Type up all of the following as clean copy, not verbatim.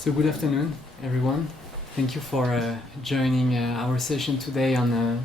So good afternoon, everyone. Thank you for joining our session today on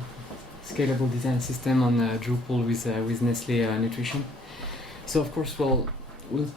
Scalable Design System on Drupal with Nestlé Nutrition. So of course we'll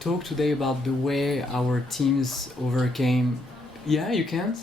talk today about the way our teams overcame. Yeah, you can't.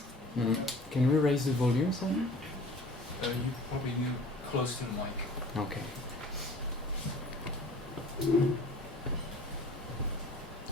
Can we raise the volume some? You probably need close to the mic. Okay.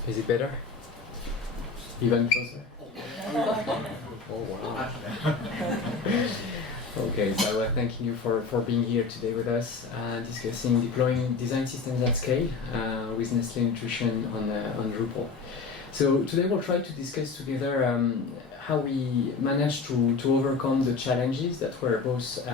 Is it better? Even closer. Oh wow. Okay, so thanking you for being here today with us, discussing deploying design systems at scale with Nestlé Nutrition on Drupal. So today we'll try to discuss together how we managed to overcome the challenges that were both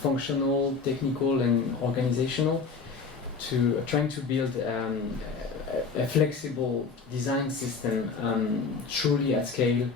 functional, technical and organizational, to trying to build a flexible design system truly at scale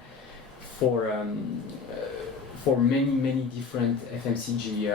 for many different FMCG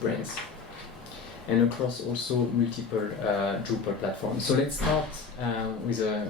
brands and across also multiple Drupal platforms. So let's start with a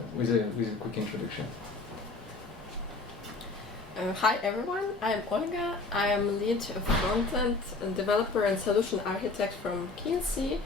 quick introduction. Hi everyone, I'm Olga. I am lead front-end developer and solution architect from KNC,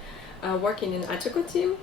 working in Agile team,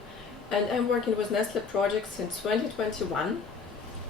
and I'm working with Nestlé projects since 2021.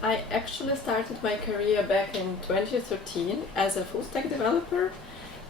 I actually started my career back in 2013 as a full-stack developer,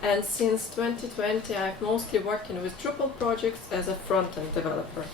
and since 2020 I've mostly working with Drupal projects as a front-end developer.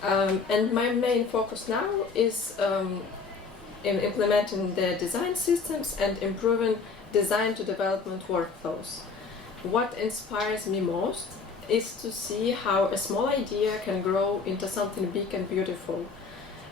And my main focus now is in implementing the design systems and improving design to development workflows. What inspires me most is to see how a small idea can grow into something big and beautiful.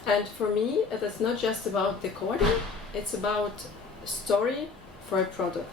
And for me, it is not just about the coding, it's about story for a product.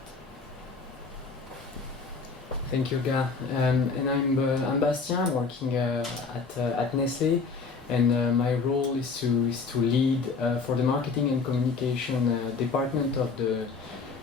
Thank you, Olga. And I'm Bastien, working at Nestlé, and my role is to lead for the marketing and communication department of the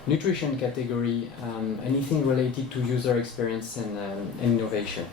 nutrition category, anything related to user experience and innovation.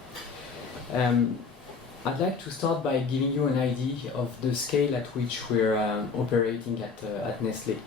I'd like to start by giving you an idea of the scale at which we're operating at Nestlé.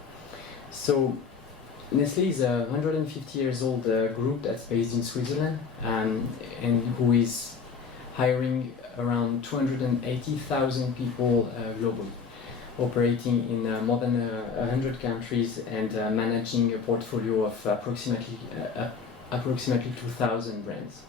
So Nestlé is a 150 years old group that's based in Switzerland and who is hiring around 280,000 people globally, operating in more than 100 countries and managing a portfolio of approximately 2,000 brands.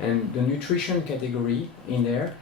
And the nutrition category in there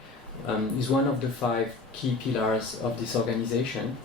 is one of the 5 key pillars of this organization,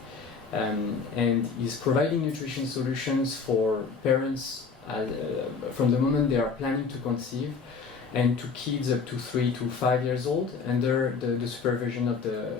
and is providing nutrition solutions for parents from the moment they are planning to conceive, and to kids up to 3 to 5 years old under the supervision of the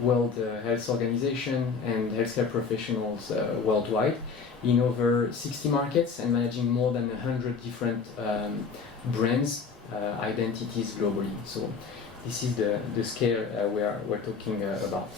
World Health Organization and healthcare professionals worldwide in over 60 markets and managing more than 100 different brands, identities globally. So this is the scale we're talking about.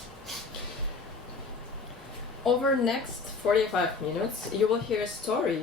Over next 45 minutes, you will hear a story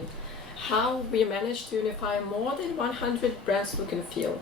how we managed to unify more than 100 brands look and feel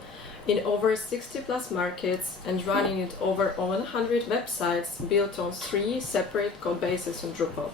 in over 60 plus markets and running it over 100 websites built on 3 separate code bases on Drupal.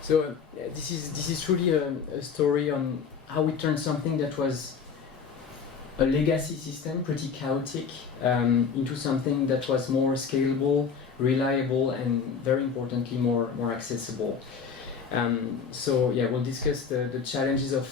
So this is truly a story on how we turned something that was a legacy system, pretty chaotic, into something that was more scalable, reliable, and very importantly more accessible. So yeah, we'll discuss the challenges of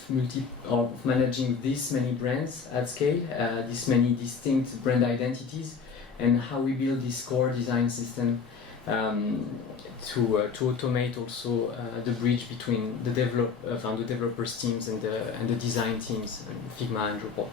managing this many brands at scale, this many distinct brand identities, and how we build this core design system to automate also the bridge between the developers teams and the design teams, Figma and Drupal.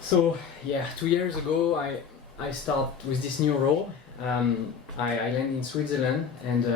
So yeah, 2 years ago I start with this new role. I land in Switzerland and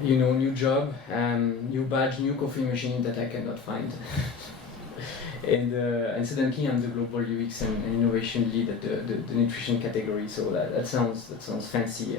new job, new badge, new coffee machine that I cannot find. and suddenly I'm the global UX and innovation lead at the nutrition category. So that sounds fancy.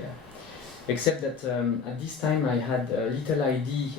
Except that at this time I had a little idea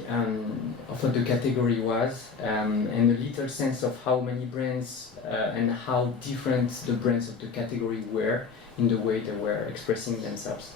of what the category was, and a little sense of how many brands and how different the brands of the category were in the way they were expressing themselves.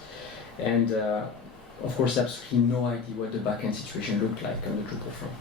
and of course absolutely no idea what the backend situation looked like on the Drupal front.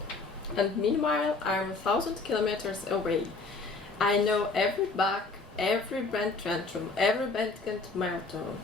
And meanwhile, I'm 1,000 kilometers away. I know every bug, every brand tantrum, every backend marathon.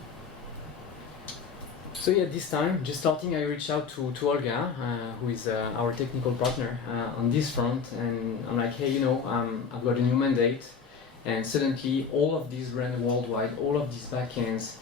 So yeah, this time, just starting, I reached out to Olga, who is our technical partner on this front, and I'm like, hey, I've got a new mandate, and suddenly all of these brands worldwide, all of these backends,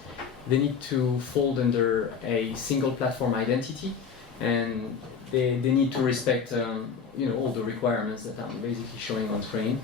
they need to fold under a single platform identity, and they need to respect all the requirements that I'm basically showing on screen.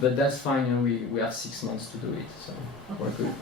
But that's fine, we have 6 months to do it, so we're good.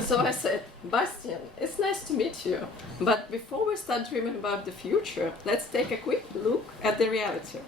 So I said, Bastien, it's nice to meet you, but before we start dreaming about the future, let's take a quick look at the reality.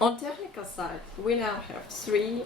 On technical side, we now have three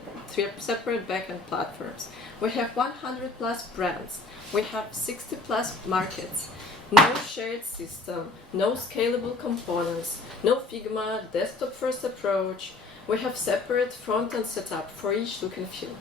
separate backend platforms. We have 100 plus brands. We have 60 plus markets. No shared system, no scalable components, no Figma desktop first approach. We have separate front-end setup for each look and feel.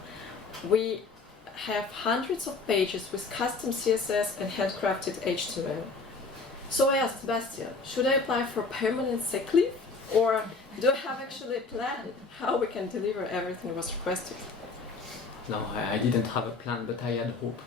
We have hundreds of pages with custom CSS and handcrafted HTML. So I asked Bastien, should I apply for permanent sick leave? Or do I have actually a plan how we can deliver everything was requested? No, I didn't have a plan, but I had hope.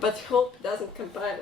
But hope doesn't compile.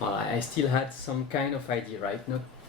Well, I still had some kind of idea, right?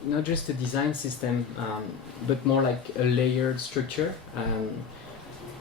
Not just a design system, but more like a layered structure,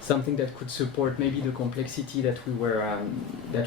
something that could support maybe the complexity that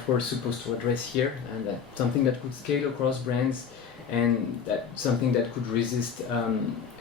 we're supposed to address here, and something that could scale across brands, and something that could resist,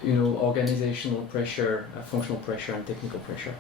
organizational pressure, functional pressure, and technical pressure.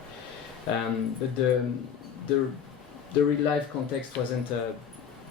But the real life context wasn't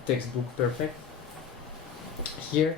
textbook perfect here,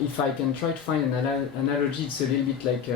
if I can try to find an analogy, it's a little bit like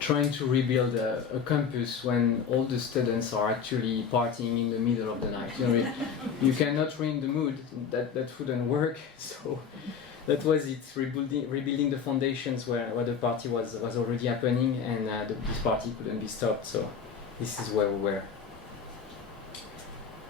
trying to rebuild a campus when all the students are actually partying in the middle of the night. You cannot ruin the mood. That wouldn't work. So that was it. Rebuilding the foundations where the party was already happening, and this party couldn't be stopped. So this is where we were.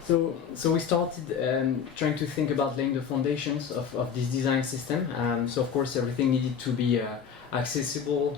So we started trying to think about laying the foundations of this design system. So of course everything needed to be accessible,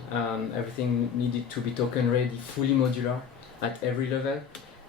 everything needed to be token ready, fully modular at every level.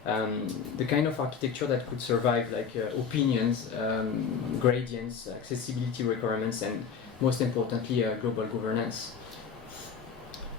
The kind of architecture that could survive like opinions, gradients, accessibility requirements, and most importantly global governance.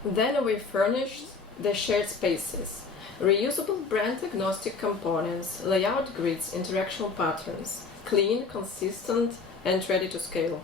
Then we furnished the shared spaces. Reusable brand-agnostic components, layout grids, interaction patterns, clean, consistent, and ready to scale.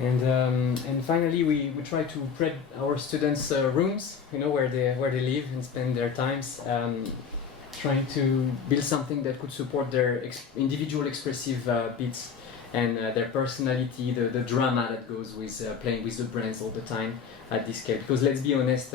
And finally, we try to prep our students' rooms, where they live and spend their times, trying to build something that could support their individual expressive bits and their personality, the drama that goes with playing with the brands all the time at this scale. Because let's be honest,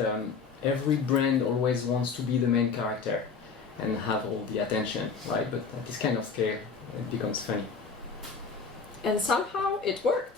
every brand always wants to be the main character and have all the attention, right? But at this kind of scale, it becomes funny. And somehow it worked.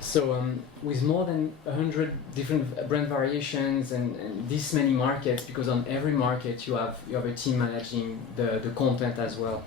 So with more than 100 different brand variations and this many markets, because on every market you have a team managing the content as well.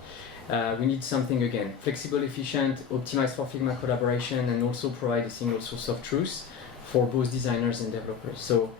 We need something, again, flexible, efficient, optimized for Figma collaboration, and also provide a single source of truth for both designers and developers. So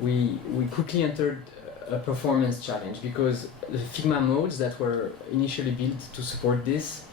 we quickly entered a performance challenge, because the Figma modes that were initially built to support this,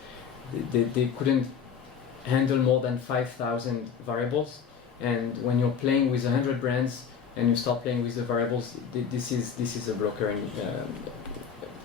they couldn't handle more than 5,000 variables, and when you're playing with 100 brands and you start playing with the variables, this is a blocker, and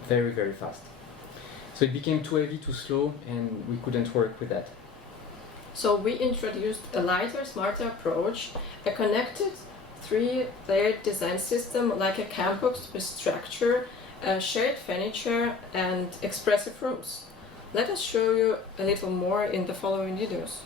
very, very fast. So it became too heavy, too slow, and we couldn't work with that. So we introduced a lighter, smarter approach, a connected 3-layered design system like a campbox with structure, shared furniture, and expressive rooms. Let us show you a little more in the following videos.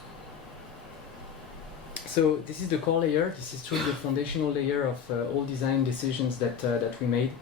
So this is the core layer. This is truly the foundational layer of all design decisions that we made.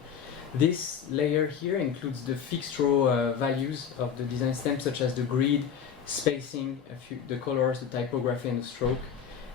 This layer here includes the fixed row values of the design system, such as the grid, spacing, the colors, the typography, and the stroke.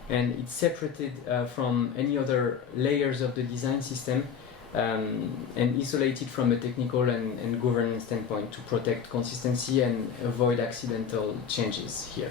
and it's separated from any other layers of the design system, and isolated from a technical and governance standpoint to protect consistency and avoid accidental changes here.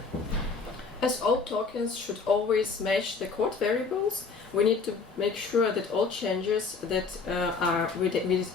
As all tokens should always match the code variables, we need to make sure that all changes that are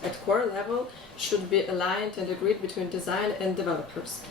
at core level should be aligned and agreed between design and developers.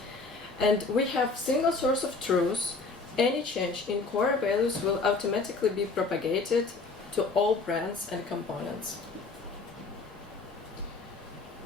And we have single source of truth. Any change in core values will automatically be propagated to all brands and components.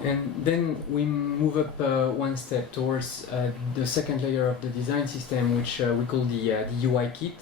And then we move up one step towards the second layer of the design system, which we call the UI kit.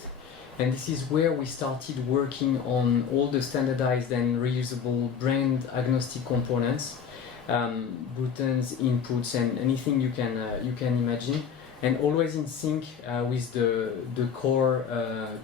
And this is where we started working on all the standardized and reusable brand agnostic components, buttons, inputs, and anything you can imagine, and always in sync with the core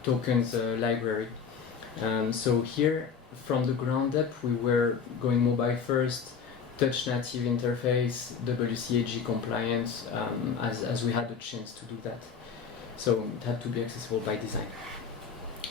tokens library. So here, from the ground up, we were going mobile first, touch native interface, WCAG compliance, as we had the chance to do that. So it had to be accessible by design.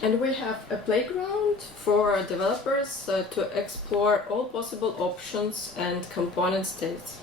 And we have a playground for developers to explore all possible options and component states.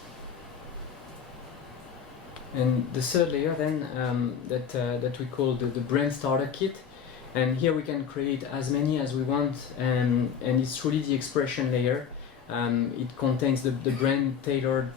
And the third layer then that we call the brand starter kit, and here we can create as many as we want, and it's truly the expression layer. It contains the brand tailored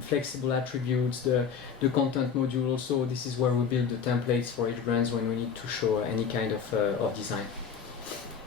flexible attributes, the content module also. This is where we build the templates for each brand when we need to show any kind of design.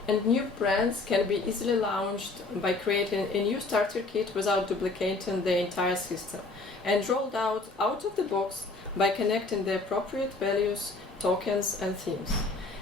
And new brands can be easily launched by creating a new starter kit without duplicating the entire system, and rolled out of the box by connecting the appropriate values, tokens and themes.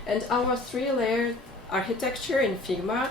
And our 3-layer architecture in Figma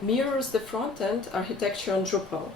mirrors the front-end architecture on Drupal.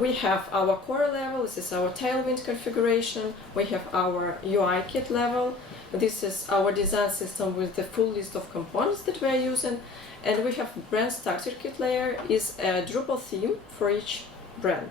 We have our core level, this is our Tailwind configuration, we have our UI kit level, this is our design system with the full list of components that we are using, and we have brand starter kit layer is a Drupal theme for each brand.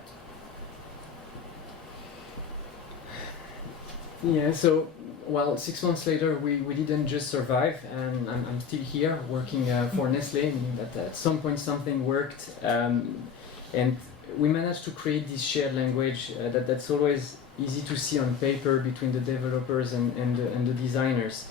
Yeah, so well, 6 months later, we didn't just survive, and I'm still here working for Nestlé, meaning that at some point something worked, and we managed to create this shared language that's always easy to see on paper between the developers and the designers.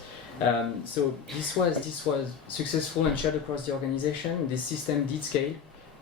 So this was successful and shared across the organization. This system did scale.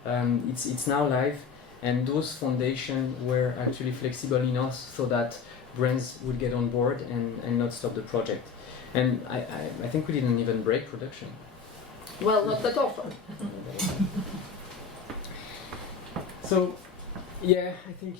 It's now live, and those foundations were actually flexible enough so that brands would get on board and not stop the project. And I think we didn't even break production. Well, not that often. So, yeah, I think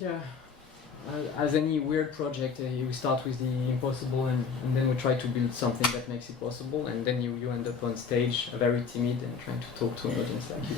as any weird project, you start with the impossible, and then we try to build something that makes it possible, and then you end up on stage very timid and trying to talk to an audience like you.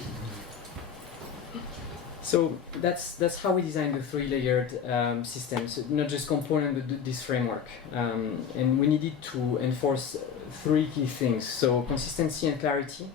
So that's how we designed the 3-layered system. So not just component, but this framework. And we needed to enforce 3 key things. So consistency and clarity,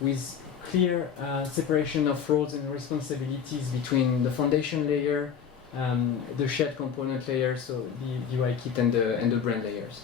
with clear separation of roles and responsibilities between the foundation layer, the shared component layer, so the UI kit and the brand layers.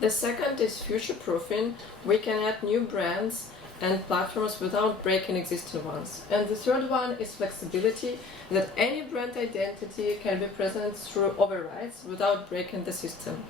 The second is future-proofing. We can add new brands and platforms without breaking existing ones. And the third one is flexibility, that any brand identity can be present through overrides without breaking the system.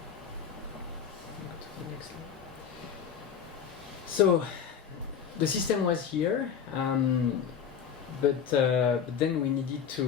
So the system was here, but then we needed to,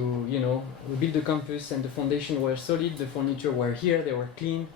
we built the campus and the foundation were solid, the furniture were here, they were clean,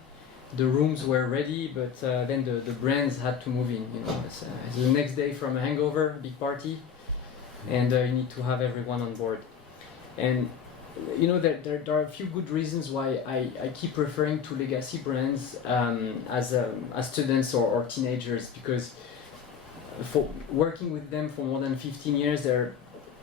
the rooms were ready, but then the brands had to move in. It's the next day from a hangover, big party, and you need to have everyone on board. And there are a few good reasons why I keep referring to legacy brands as students or teenagers, because for working with them for more than 15 years, they're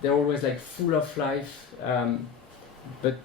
always like full of life, but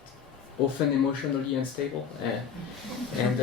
often emotionally unstable, and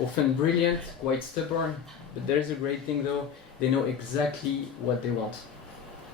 often brilliant, quite stubborn. But there's a great thing though, they know exactly what they want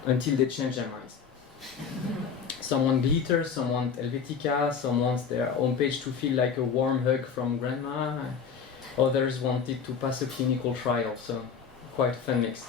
until they change their minds. Some want glitter, some want Helvetica, some want their homepage to feel like a warm hug from grandma, others wanted to pass a clinical trial. So quite a fun mix.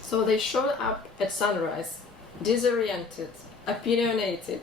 So they showed up at sunrise, disoriented, opinionated,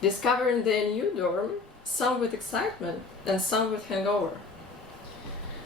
discovering their new dorm, some with excitement and some with hangover.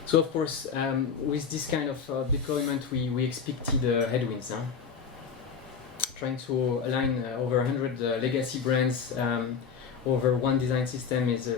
So of course, with this kind of deployment, we expected headwinds. Trying to align over 100 legacy brands over one design system is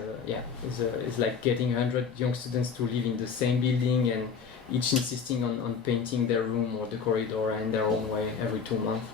like getting 100 young students to live in the same building and each insisting on painting their room or the corridor in their own way every 2 months.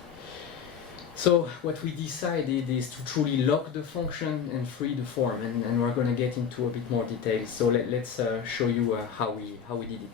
So what we decided is to truly lock the function and free the form, and we're going to get into a bit more details. So let's show you how we did it.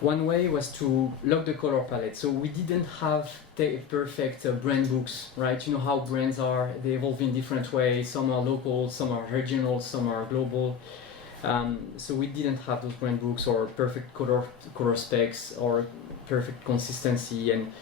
One way was to lock the color palette. So we didn't have perfect brand books, right? You know how brands are, they evolve in different ways. Some are local, some are regional, some are global. So we didn't have those brand books or perfect color specs or perfect consistency, and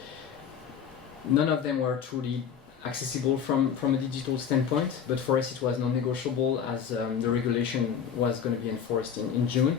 none of them were truly accessible from a digital standpoint. But for us it was non-negotiable as the regulation was going to be enforced in June.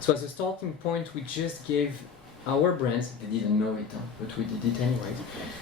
So as a starting point, we just gave our brands, they didn't know it, but we did it anyway.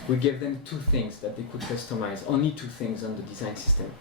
We gave them 2 things that they could customize, only 2 things on the design system.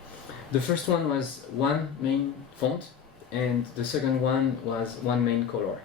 The first one was one main font, and the second one was one main color.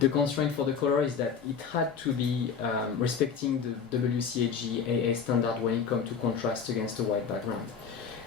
The constraint for the color is that it had to be respecting the WCAG AA standard when it comes to contrast against a white background.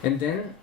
And then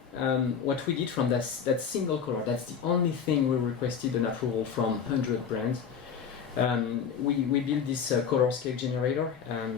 what we did from that single color, that's the only thing we requested an approval from 100 brands. We built this color scale generator.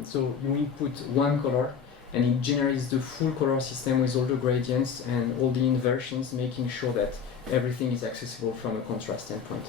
So you input one color and it generates the full color system with all the gradients and all the inversions, making sure that everything is accessible from a contrast standpoint.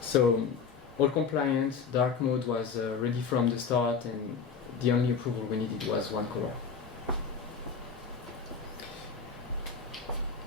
So all compliant, dark mode was ready from the start, and the only approval we needed was one color.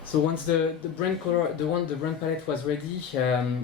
So once the brand color, the brand palette was ready,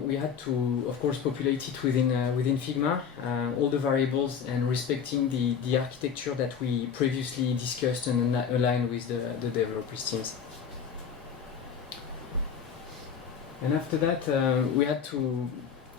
we had to, of course, populate it within Figma, all the variables, and respecting the architecture that we previously discussed and aligned with the developers teams. And after that,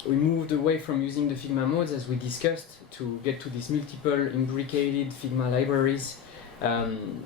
we moved away from using the Figma modes as we discussed to get to these multiple imbricated Figma libraries. And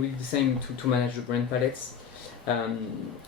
we did the same to manage the brand palettes.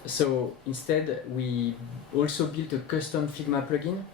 So instead, we also built a custom Figma plugin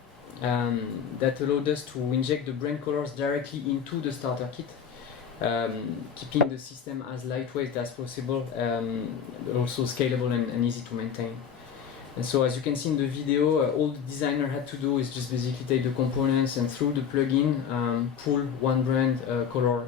that allowed us to inject the brand colors directly into the starter kit, keeping the system as lightweight as possible, but also scalable and easy to maintain. And so as you can see in the video, all the designer had to do is just basically take the components and through the plugin pull one brand color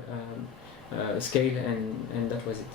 scale, and that was it.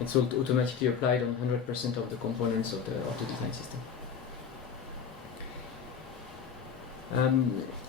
It's automatically applied on 100% of the components of the design system.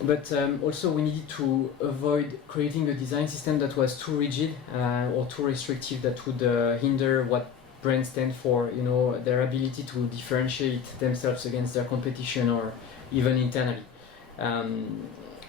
But also we needed to avoid creating a design system that was too rigid or too restrictive, that would hinder what brands stand for, you know, their ability to differentiate themselves against their competition or even internally.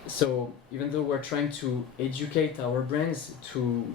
So even though we're trying to educate our brands to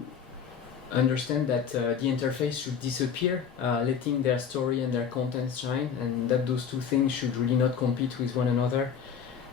understand that the interface should disappear, letting their story and their content shine, and that those 2 things should really not compete with one another,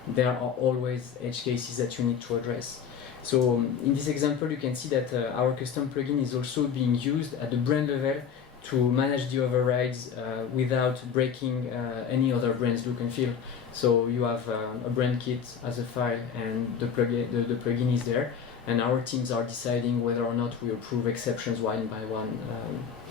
there are always edge cases that you need to address. So in this example, you can see that our custom plugin is also being used at the brand level to manage the overrides without breaking any other brand's look and feel. So you have a brand kit as a file, and the plugin is there, and our teams are deciding whether or not we approve exceptions one by one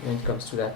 when it comes to that.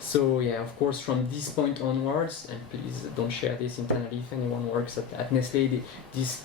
So yeah, of course, from this point onwards, and please don't share this internally if anyone works at Nestlé, this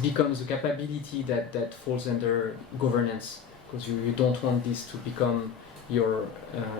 becomes a capability that falls under governance, because you don't want this to become your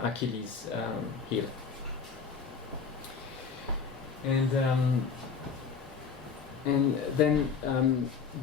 Achilles heel. And then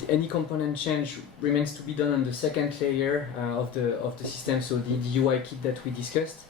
any component change remains to be done on the second layer of the system, so the UI kit that we discussed,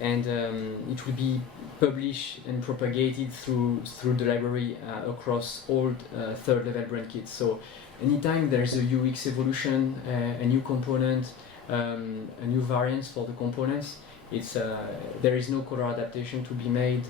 and it will be published and propagated through the library across all third level brand kits. So anytime there's a UX evolution, a new component, a new variance for the components, it's there is no color adaptation to be made.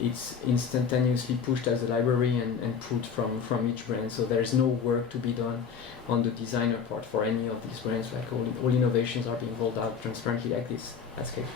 It's instantaneously pushed as a library and pulled from each brand. So there is no work to be done on the designer part for any of these brands. Like all innovations are being rolled out transparently like this at scale.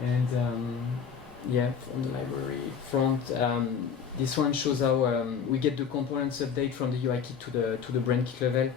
And yeah, on the library front, this one shows how we get the components update from the UI kit to the brand kit level.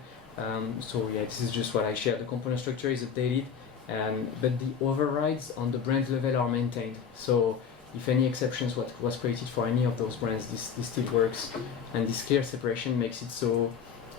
So yeah, this is just what I shared. The component structure is updated, but the overrides on the brand level are maintained. So if any exceptions was created for any of those brands, this still works. And this clear separation makes it so,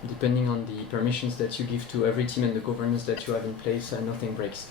depending on the permissions that you give to every team and the governance that you have in place, nothing breaks.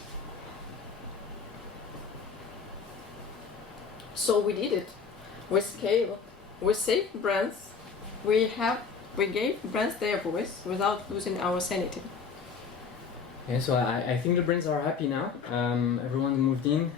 So we did it. We scale. We saved brands. We gave brands their voice without losing our sanity. Yeah, so I think the brands are happy now. Everyone moved in,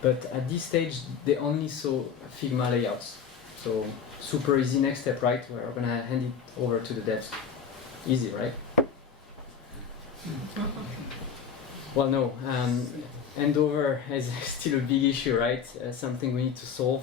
but at this stage they only saw Figma layouts. So super easy next step, right? We're gonna hand it over to the devs. Easy, right? Well, no. Handover is still a big issue, right? Something we need to solve.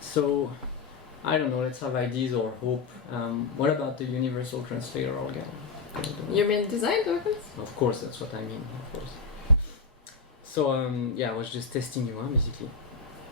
So I don't know. Let's have ideas or hope. What about the universal translator, Olga? You mean design tokens? Of course, that's what I mean. Of course. So yeah, I was just testing you, basically.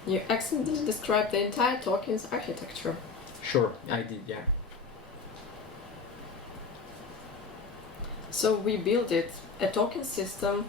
You accidentally described the entire tokens architecture. Sure, I did. Yeah. So we built it, a token system,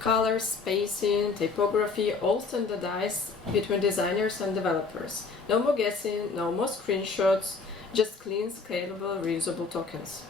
color, spacing, typography, all standardized between designers and developers. No more guessing, no more screenshots, just clean, scalable, reusable tokens.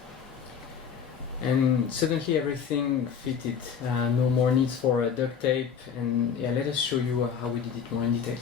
And suddenly everything fitted. No more needs for duct tape. And yeah, let us show you how we did it more in detail.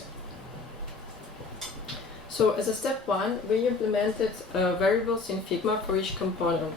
So as a step one, we implemented variables in Figma for each component.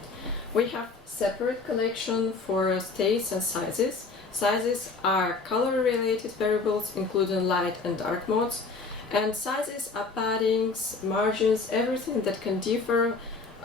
We have separate collection for states and sizes. Sizes are color-related variables, including light and dark modes. And sizes are paddings, margins, everything that can differ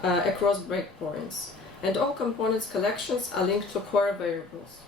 across breakpoints. And all components collections are linked to core variables.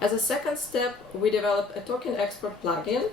As a second step, we developed a token export plugin,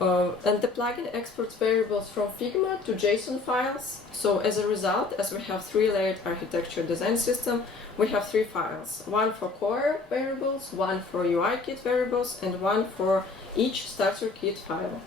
and the plugin exports variables from Figma to JSON files. So as a result, as we have three-layered architecture design system, we have three files: one for core variables, one for UI kit variables, and one for each starter kit file.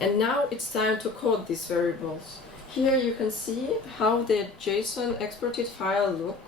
And now it's time to code these variables. Here you can see how the JSON exported file look.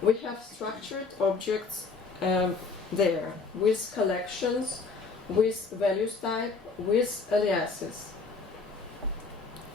We have structured objects there with collections, with values type, with aliases.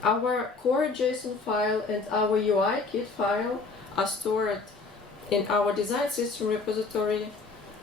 Our core JSON file and our UI kit file are stored in our design system repository,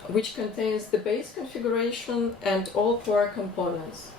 which contains the base configuration and all core components.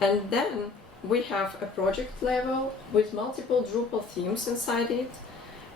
And then we have a project level with multiple Drupal themes inside it,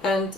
and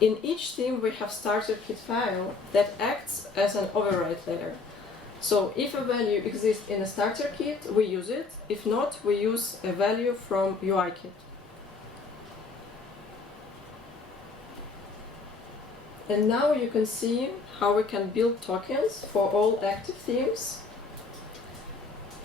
in each theme we have starter kit file that acts as an override layer. So if a value exists in a starter kit, we use it. If not, we use a value from UI kit. And now you can see how we can build tokens for all active themes.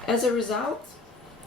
As a result,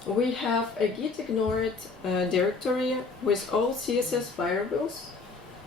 we have a git ignored directory with all CSS variables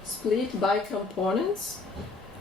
split by components,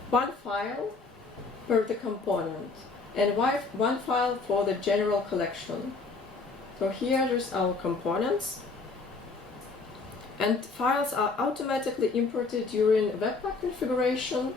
one file per the component, and one file for the general collection. So here there's our components, and files are automatically imported during Webpack configuration.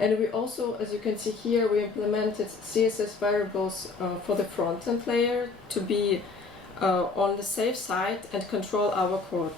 And we also, as you can see here, we implemented CSS variables for the front-end layer to be on the safe side and control our code.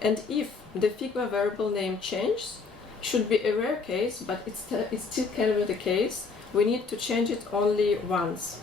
And if the Figma variable name changes, should be a rare case, but it still can be the case, we need to change it only once.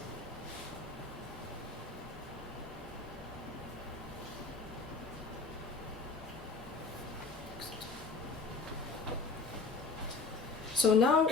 So now,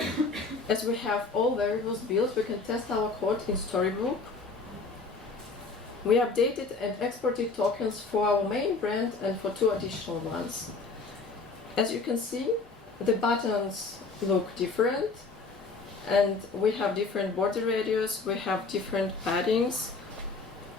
as we have all variables built, we can test our code in Storybook. We updated and exported tokens for our main brand and for two additional ones. As you can see, the buttons look different, and we have different border radius, we have different paddings.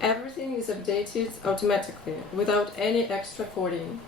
Everything is updated automatically without any extra coding.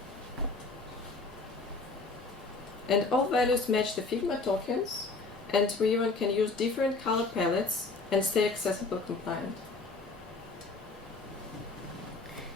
And all values match the Figma tokens, and we even can use different color palettes and stay accessible compliant.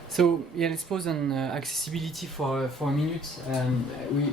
So yeah, let's pause on accessibility for a minute.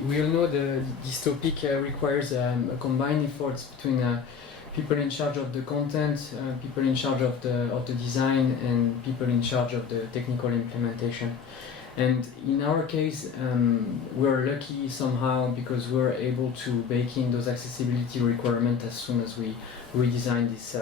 We all know this topic requires a combined effort between people in charge of the content, people in charge of the design, and people in charge of the technical implementation. And in our case, we're lucky somehow because we're able to bake in those accessibility requirements as soon as we redesign this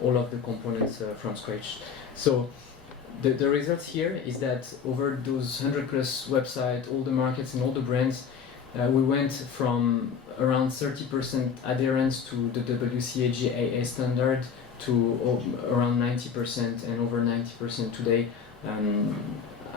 all of the components from scratch. So the result here is that over those 100 plus websites, all the markets and all the brands, we went from around 30% adherence to the WCAG AA standard to around 90% and over 90% today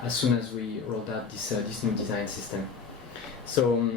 as soon as we rolled out this new design system. So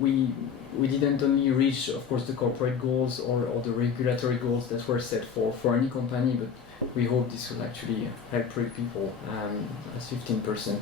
we didn't only reach, of course, the corporate goals or the regulatory goals that were set for any company, but we hope this will actually help people, as 15%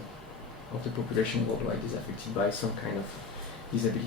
of the population worldwide is affected by some kind of disability.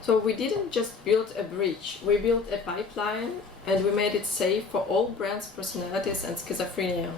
So we didn't just build a bridge, we built a pipeline and we made it safe for all brands, personalities and schizophrenia.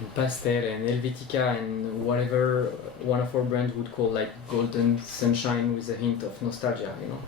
And Pastel and Helvetica and whatever one of our brands would call like golden sunshine with a hint of nostalgia, you know.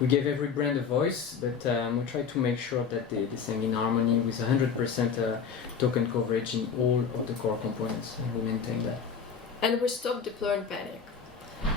We gave every brand a voice, but we tried to make sure that they sang in harmony with 100% token coverage in all of the core components, and we maintain that. And we stopped deploying panic.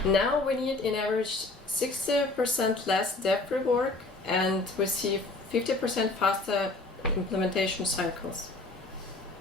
Now we need in average 60% less dev rework and we see 50% faster implementation cycles.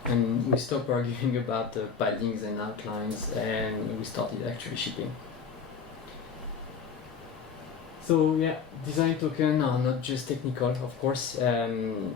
And we stopped arguing about the paddings and outlines, and we started actually shipping. So yeah, design tokens are not just technical, of course, and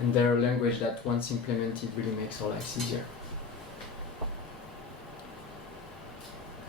they're a language that once implemented really makes our lives easier.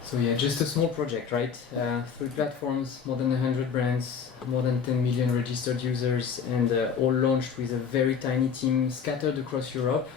So yeah, just a small project, right? 3 platforms, more than 100 brands, more than 10 million registered users, and all launched with a very tiny team scattered across Europe,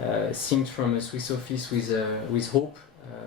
synced from a Swiss office with hope,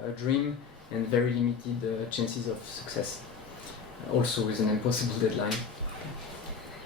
a dream, and very limited chances of success. Also with an impossible deadline.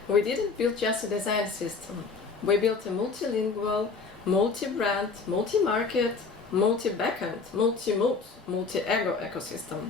We didn't build just a design system. We built a multilingual, multi-brand, multi-market, multi-backend, multi-mood, multi-ego ecosystem.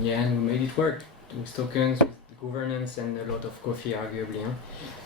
And we made it work with tokens, with governance, and a lot of coffee, arguably. Huh?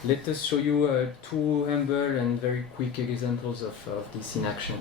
Let us show you 2 humble and very quick examples of this in action.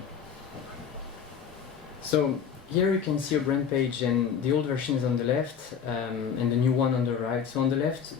So here you can see a brand page, and the old version is on the left, and the new one on the right. So on the left,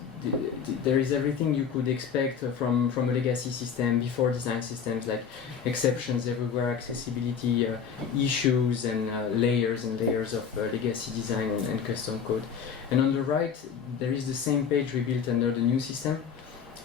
there is everything you could expect from a legacy system before design systems, like exceptions everywhere, accessibility issues, and layers of legacy design and custom code. And on the right, there is the same page we built under the new system,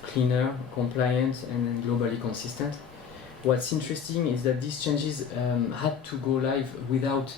cleaner, compliant, and globally consistent. What's interesting is that these changes had to go live without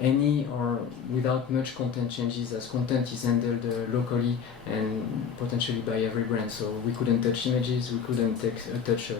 any or without much content changes, as content is handled locally and potentially by every brand. So we couldn't touch images, we couldn't touch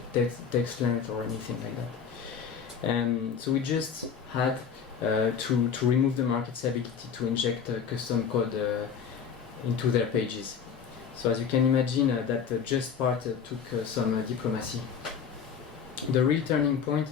text length or anything like that. So we just had to remove the market's ability to inject custom code into their pages. So as you can imagine, that just part took some diplomacy. The real turning point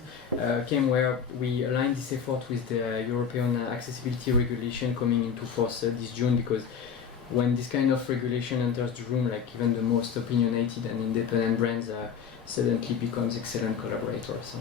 came where we aligned this effort with the European accessibility regulation coming into force this June, because when this kind of regulation enters the room, like even the most opinionated and independent brands suddenly becomes excellent collaborators.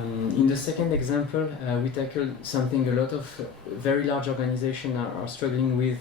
In the second example, we tackled something a lot of very large organizations are struggling with,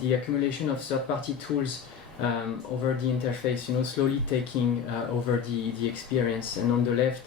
the accumulation of third-party tools over the interface, slowly taking over the experience. And on the left,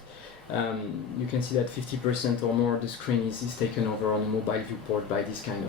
you can see that 50% or more of the screen is taken over on a mobile viewport by this kind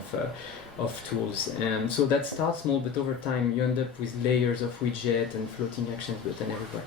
of tools. And so that starts small, but over time you end up with layers of widget and floating actions button everywhere.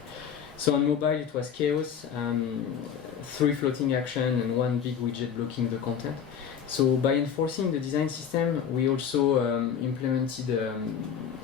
So on mobile it was chaos, 3 floating action and 1 big widget blocking the content. So by enforcing the design system, we also implemented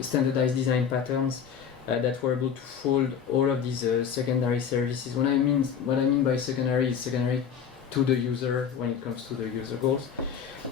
standardized design patterns that were able to fold all of these secondary services. What I mean by secondary is secondary to the user when it comes to the user goals,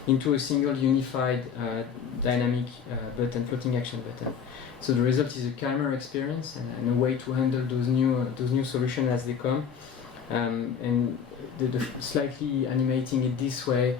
into a single unified dynamic button, floating action button. So the result is a calmer experience and a way to handle those new solutions as they come. And the slightly animating it this way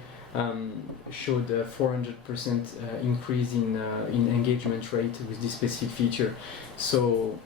showed a 400% increase in engagement rate with this specific feature. So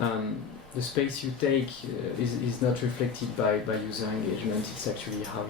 the space you take is not reflected by user engagement. It's actually how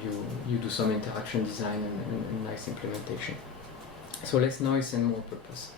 you do some interaction design and nice implementation. So less noise and more purpose.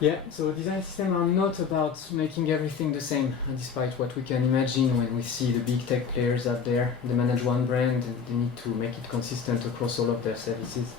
Yeah, so design systems are not about making everything the same, despite what we can imagine when we see the big tech players out there. They manage one brand and they need to make it consistent across all of their services.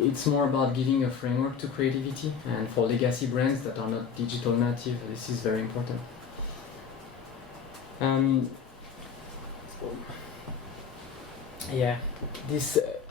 It's more about giving a framework to creativity, and for legacy brands that are not digital native, this is very important.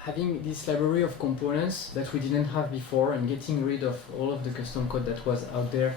Having this library of components that we didn't have before and getting rid of all of the custom code that was out there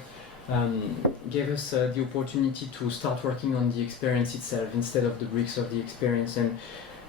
gave us the opportunity to start working on the experience itself instead of the bricks of the experience. And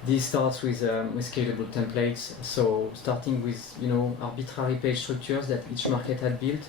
this starts with scalable templates. So starting with arbitrary page structures that each market had built,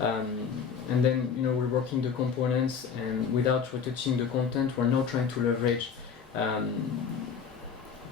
and then we're working the components, and without retouching the content, we're now trying to leverage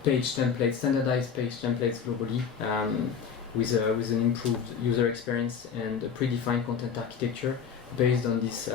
page templates, standardized page templates globally, with an improved user experience and a predefined content architecture based on these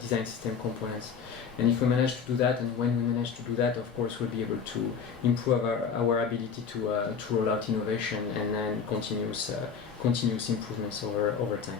design system components. And if we manage to do that, and when we manage to do that, of course we'll be able to improve our ability to roll out innovation and then continuous improvements over time.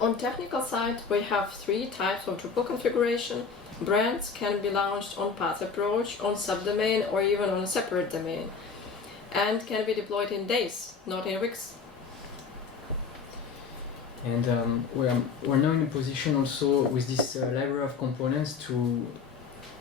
On technical side, we have 3 types of Drupal configuration. Brands can be launched on path approach, on subdomain, or even on a separate domain, and can be deployed in days, not in weeks. And we're now in a position also with this library of components to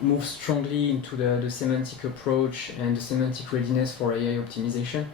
move strongly into the semantic approach and the semantic readiness for AI optimization,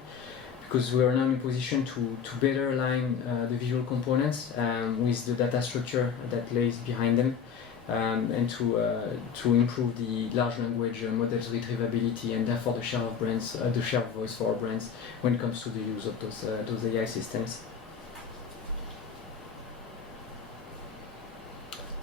because we are now in a position to better align the visual components with the data structure that lays behind them, and to improve the large language models retrievability and therefore the share of brands, the share of voice for our brands when it comes to the use of those AI systems.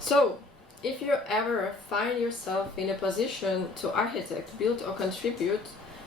So, if you ever find yourself in a position to architect, build, or contribute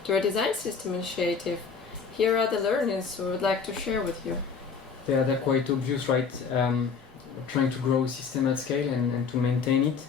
to a design system initiative, here are the learnings we would like to share with you. Yeah, they're quite obvious, right? We're trying to grow a system at scale and to maintain it.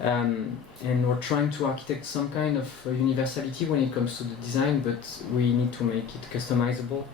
And we're trying to architect some kind of universality when it comes to the design, but we need to make it customizable.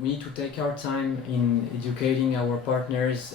We need to take our time in educating our partners,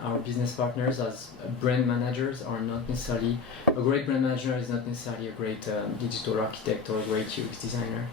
our business partners, as brand managers are not necessarily, a great brand manager is not necessarily a great digital architect or a great UX designer.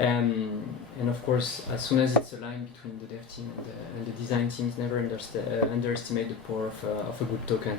And of course, as soon as it's aligned between the dev team and the design teams, never underestimate the power of a good token.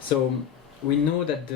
So we know that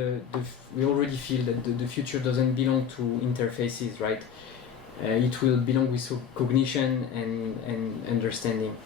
we already feel that the future doesn't belong to interfaces, right? It will belong with cognition and understanding.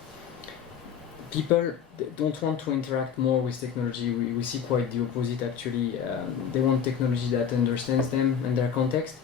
People don't want to interact more with technology. We see quite the opposite, actually. They want technology that understands them and their context.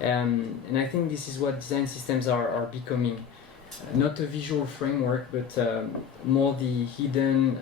And I think this is what design systems are becoming. Not a visual framework, but more the hidden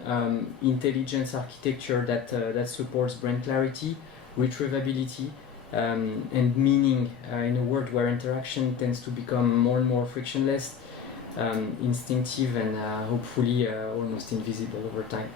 intelligence architecture that supports brand clarity, retrievability, and meaning in a world where interaction tends to become more and more frictionless, instinctive, and hopefully almost invisible over time.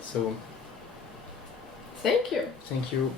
So, thank you. Thank you.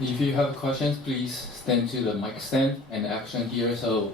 If you have questions, please stand to the mic stand and action here, so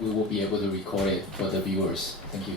we will be able to record it for the viewers. Thank you.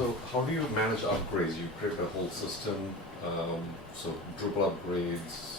So how do you manage upgrades? You create a whole system, so Drupal upgrades,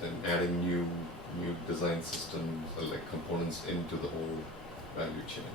then adding new design systems, like components into the whole value chain.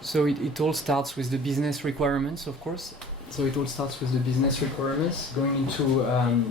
So it all starts with the business requirements, of course. So it all starts with the business requirements, going into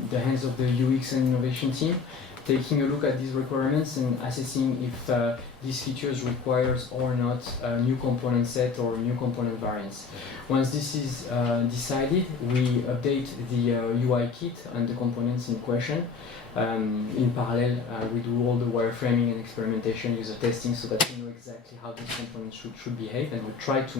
the hands of the UX and innovation team, taking a look at these requirements and assessing if these features requires or not a new component set or new component variants. Once this is decided, we update the UI kit and the components in question. In parallel, we do all the wireframing and experimentation, user testing, so that we know exactly how these components should behave, and we try to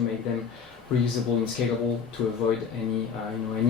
make them reusable and scalable to avoid any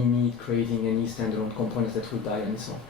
need creating any standalone components that will die and so on.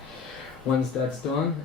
Once that's done,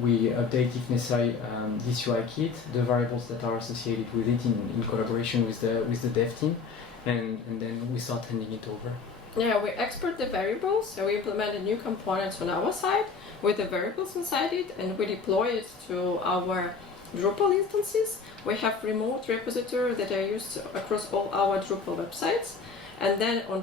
we update, if necessary, this UI kit, the variables that are associated with it in collaboration with the dev team, and then we start handing it over. Yeah, we export the variables, so we implement new components on our side with the variables inside it, and we deploy it to our Drupal instances. We have remote repository that are used across all our Drupal websites. And then on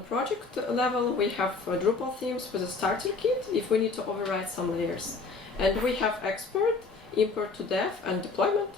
project level, we have Drupal themes with a starter kit if we need to override some layers. And we have export, import to dev, and deployment.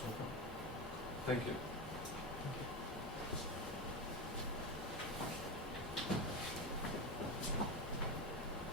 Super. Thank you.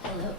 Hello.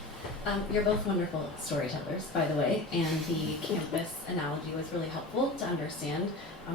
You're both wonderful storytellers, by the way, and the campus analogy was really helpful to understand.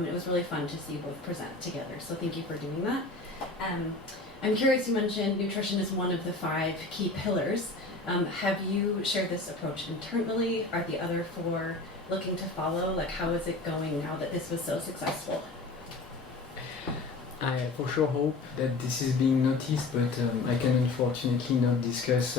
It was really fun to see you both present together, so thank you for doing that. I'm curious, you mentioned nutrition is one of the 5 key pillars. Have you shared this approach internally? Are the other 4 looking to follow? Like, how is it going now that this was so successful? I for sure hope that this is being noticed, but I can unfortunately not discuss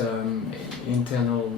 internal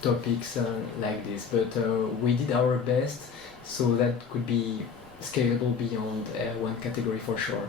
topics like this. But we did our best, so that could be scalable beyond one category for sure.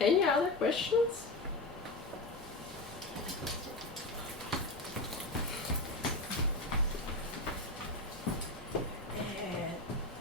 Any other questions?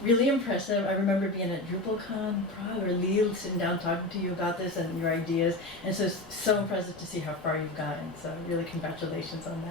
Really impressive. I remember being at DrupalCon, Prague or Lille, sitting down talking to you about this and your ideas, and so it's so impressive to see how far you've gotten. So really congratulations on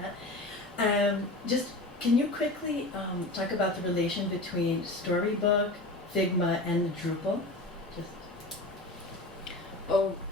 that. Just can you quickly talk about the relation between Storybook, Figma, and Drupal?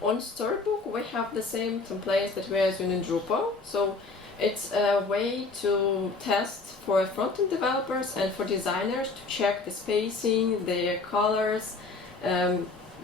On Storybook, we have the same templates that we are using in Drupal. So it's a way to test for front-end developers and for designers to check the spacing, the colors,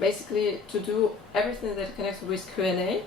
basically to do everything that connects with QA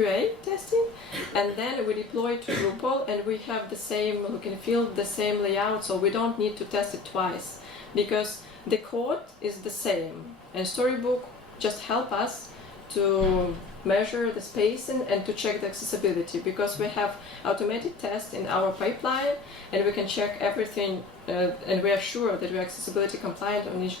testing. And then we deploy it to Drupal, and we have the same look and feel, the same layout, so we don't need to test it twice because the code is the same. And Storybook just help us to measure the spacing and to check the accessibility, because we have automated tests in our pipeline and we can check everything and we are sure that we are accessibility compliant on each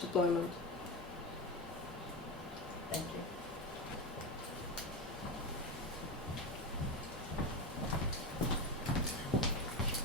deployment. Thank you.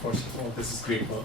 First of all, this is great work.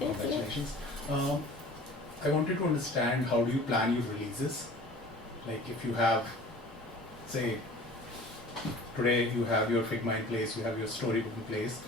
Thank you. Congratulations. I wanted to understand, how do you plan your releases? Like if you have, say, today you have your Figma in place, you have your Storybook in place,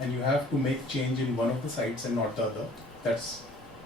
and you have to make change in one of the sites and not the other. That's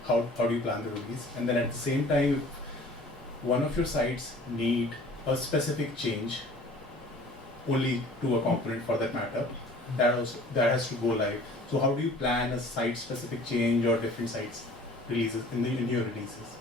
how do you plan the release? And then at the same time, if one of your sites need a specific change, only to a component for that matter, that has to go live. So how do you plan a site-specific change or different sites releases in your releases?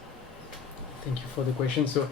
Thank you for the question. So,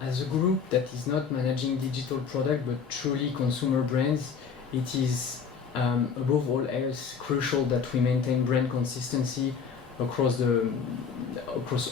as a group that is not managing digital product but truly consumer brands, it is above all else crucial that we maintain brand consistency across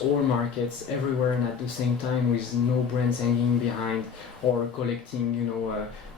all markets, everywhere, and at the same time, with no brands hanging behind or collecting,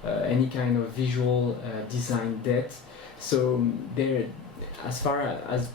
any kind of visual design debt. So there, as far as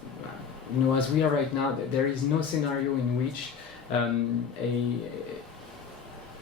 as we are right now, there is no scenario in which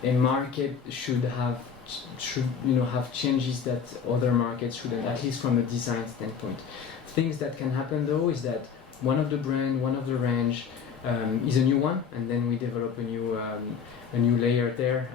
a market should have changes that other markets shouldn't, at least from a design standpoint. Things that can happen though is that one of the brand, one of the range is a new one, and then we develop a new layer there.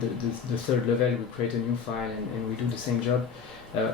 The third level, we create a new file and we do the same job.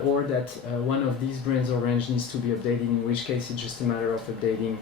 Or that one of these brands or range needs to be updated, in which case it's just a matter of updating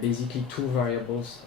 basically two variables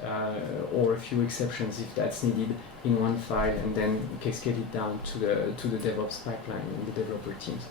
or a few exceptions if that's needed in one file, and then cascade it down to the DevOps pipeline and the developer teams.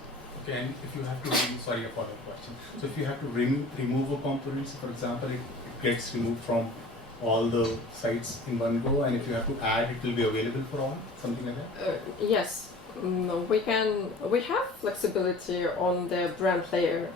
Okay, and if you have to, sorry, a follow-up question. So if you have to remove a component, for example, it gets removed from all the sites in one go, and if you have to add, it will be available for all, something like that? Yes. We have flexibility on the brand layer,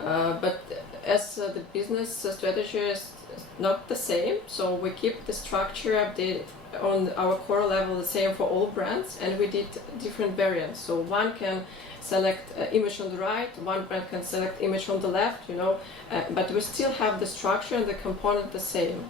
but as the business strategy is not the same, so we keep the structure update on our core level the same for all brands, and we did different variants. So one can select image on the right, one brand can select image on the left, but we still have the structure and the component the same.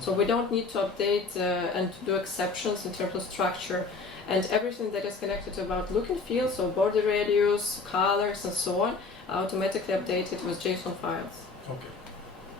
So we don't need to update and to do exceptions in terms of structure. And everything that is connected about look and feel, so border radius, colors, and so on, automatically updated with JSON files. Okay,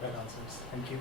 that answers. Thank you.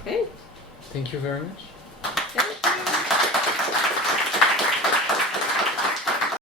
Okay. Thank you very much.